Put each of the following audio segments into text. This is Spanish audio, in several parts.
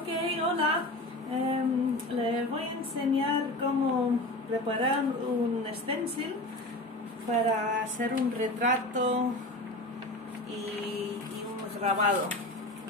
Ok, hola. Le voy a enseñar cómo preparar un stencil para hacer un retrato y un grabado.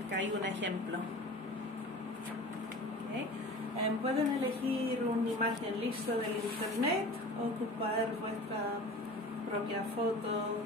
Acá hay un ejemplo. Okay. Pueden elegir una imagen lista del internet o ocupar vuestra propia foto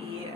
y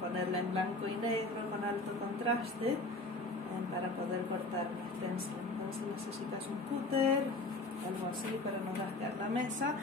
ponerla en blanco y negro con alto contraste para poder cortar un stencil. Entonces necesitas un cúter, algo así para no rasgar la mesa,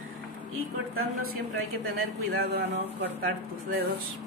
y cortando siempre hay que tener cuidado a no cortar tus dedos.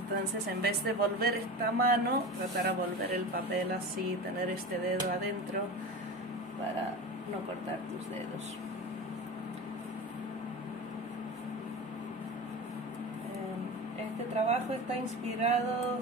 Entonces, en vez de volver esta mano, tratar a volver el papel así, tener este dedo adentro para no cortar tus dedos. Este trabajo está inspirado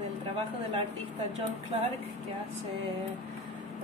del trabajo del artista John Clark, que hace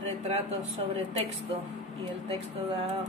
retratos sobre texto, y el texto da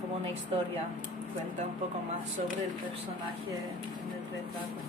como una historia, cuenta un poco más sobre el personaje en el retrato.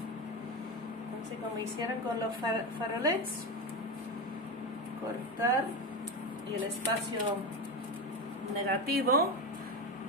Entonces, como hicieron con los farolets, cortar, y el espacio negativo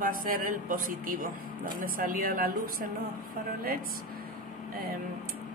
va a ser el positivo, donde salía la luz en los farolets,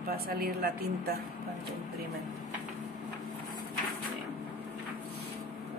va a salir la tinta cuando imprimen.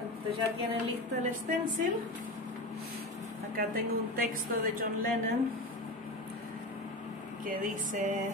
Entonces ya tienen listo el stencil. Acá tengo un texto de John Lennon que dice: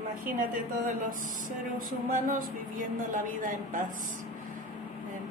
imagínate todos los seres humanos viviendo la vida en paz.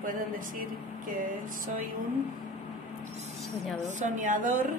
Pueden decir que soy un soñador,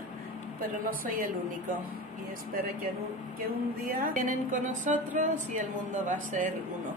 pero no soy el único, y espero que un día vienen con nosotros y el mundo va a ser uno,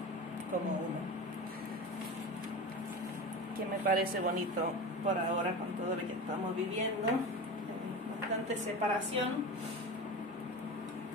como uno. Que me parece bonito por ahora con todo lo que estamos viviendo, bastante separación.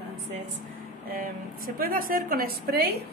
Entonces se puede hacer con spray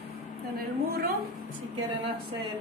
en el muro si quieren hacer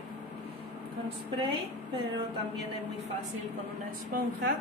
con spray, pero también es muy fácil con una esponja.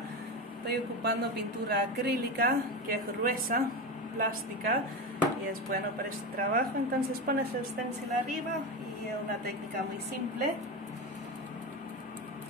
Estoy ocupando pintura acrílica, que es gruesa, plástica, y es bueno para este trabajo. Entonces pones el stencil arriba y es una técnica muy simple.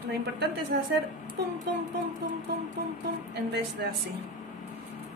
Lo importante es hacer pum, pum, pum, pum, pum, pum, pum, en vez de así,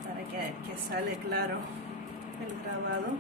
para que sale claro el grabado.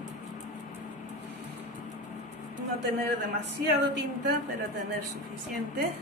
No tener demasiado tinta, pero tener suficiente.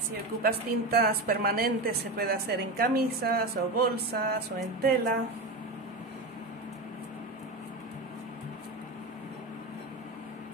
Si ocupas tintas permanentes, se puede hacer en camisas o bolsas o en tela.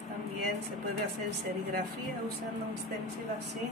También se puede hacer serigrafía usando un stencil así,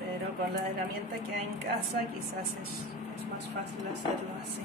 pero con la herramienta que hay en casa quizás es más fácil hacerlo así.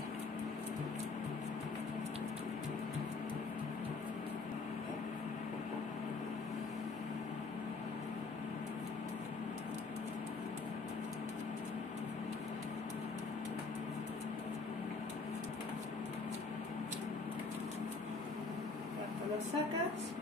Cuando lo sacas,